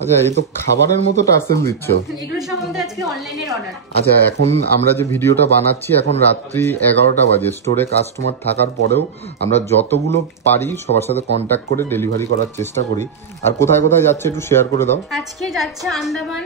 আচ্ছা, এই তো খাবারের মতো টার্সেল দিচ্ছ। এগুলো সব আমাদের আজকে অনলাইনের অর্ডার। আচ্ছা, এখন আমরা যে ভিডিওটা বানাচ্ছি এখন রাত্রি 11টা বাজে। স্টোরে কাস্টমার থাকার পরেও আমরা যতগুলো পারি সবার সাথে কন্ট্যাক্ট করে ডেলিভারি করার চেষ্টা করি। আর কোথায় কোথায় যাচ্ছে একটু শেয়ার করে দাও। আজকে যাচ্ছে আন্দামান,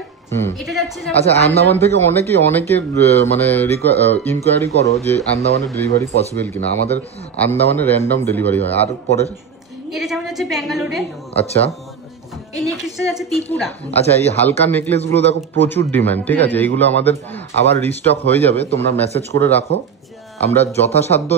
এটা যাচ্ছে। আচ্ছা, আন্দামান থেকে অনেকে মানে ইনকোয়ারি করো যে আন্দামানের ডেলিভারি পসিবল কিনা। আমাদের আন্দামানে র্যান্ডম ডেলিভারি হয়। আর পরের এটা যেমন যাচ্ছে ব্যাঙ্গালোরে। আচ্ছা, এই নেকলেসটা যাচ্ছে ত্রিপুরা। আচ্ছা, এই হালকা নেকলেস গুলো দেখো প্রচুর ডিমান্ড, ঠিক আছে। এইগুলো আমাদের আবার রিস্টক হয়ে যাবে, তোমরা মেসেজ করে রাখো। আমরা যথাসাধ্য,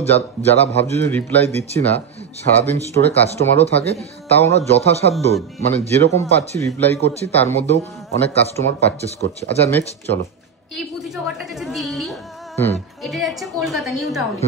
যারা ভাবছো যে রিপ্লাই দিচ্ছি না, সারাদিন স্টোরে কাস্টমারও থাকে, তাও আমরা যথাসাধ্য মানে যেরকম পাচ্ছি রিপ্লাই করছি, তার মধ্যেও অনেক কাস্টমার পারচেস করছে। আচ্ছা, নেক্সট চলো। এই পুঁথি চৌকারটা যাচ্ছে দিল্লি, এটা যাচ্ছে কলকাতা নিউ টাউনে।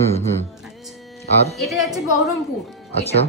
আচ্ছা, আর এটা যাচ্ছে বহরমপুর। আচ্ছা,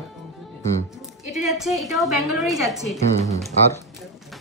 এটা যাচ্ছে, এটাও ব্যাঙ্গালোরেই যাচ্ছে এটা। আর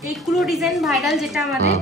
এই কুলো ডিজাইন ভাইরাল যেটা আমাদের,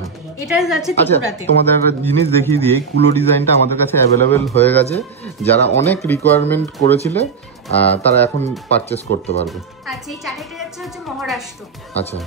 এটা যাচ্ছে ত্রিপুরাতে। তোমাদের একটা জিনিস দেখিয়ে দিই, কুলো ডিজাইনটা আমাদের কাছে অ্যাভেলেবেল হয়ে গেছে। যারা অনেক রিকোয়ারমেন্ট করেছিলে তারা এখন পারচেস করতে পারবে। আচ্ছা, এই চাটাইটা যাচ্ছে মহারাষ্ট্র। আচ্ছা,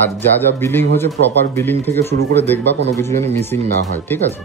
আর যা যা বিলিং হয়েছে প্রপার বিলিং থেকে শুরু করে দেখবা কোনো কিছু যেন মিসিং না হয়, ঠিক আছে।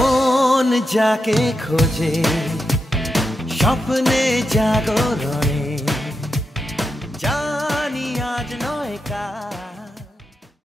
মন যাকে খোঁজে স্বপ্নে জাগরণে